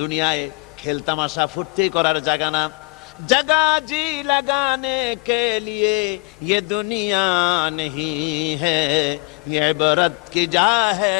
দুনিয়ায় খেলতামাশা ফুর্তি করার জায়গা না। जगह जी लगाने के लिए ये दुनिया नहीं है, ये इबरत की जा है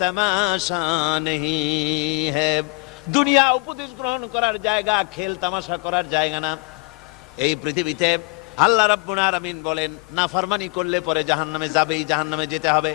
तमाशा नहीं है। দুনিয়া উপদেশ গ্রহণ করার জায়গা, খেল তামাশা করার জায়গা না। এই পৃথিবীতে আল্লাহ রাব্বুল আলামিন বলেন, নাফরমানি করলে পরে জাহান্নামে যাবেই, জাহান্নামে যেতে হবে।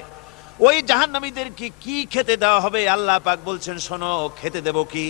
ওই জাহান্নামীদেরকে কি খেতে দেওয়া হবে? আল্লাহ পাক বলছেন, শোনো, খেতে দেব কি?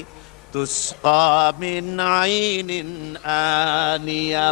তুসকা মিন আইনিন আনিয়া,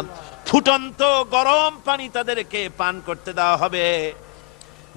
ফুটন্ত গরম পানি তাদেরকে পান করতে দেওয়া হবে।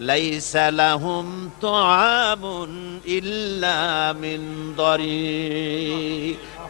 লাইসা লাহুম তুআমুন ইল্লা মিন দারি,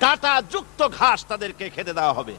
কাঁটা যুক্ত ঘাস তাদেরকে খেতে দেওয়া হবে।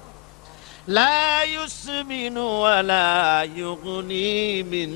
লা ইউসমিনু ওয়ালা ইউগনি মিন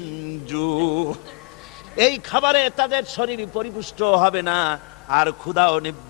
জু, এই খাবারে তাদের শরীর পরিপুষ্ট হবে না, আর ক্ষুধাও নিবৃত্ত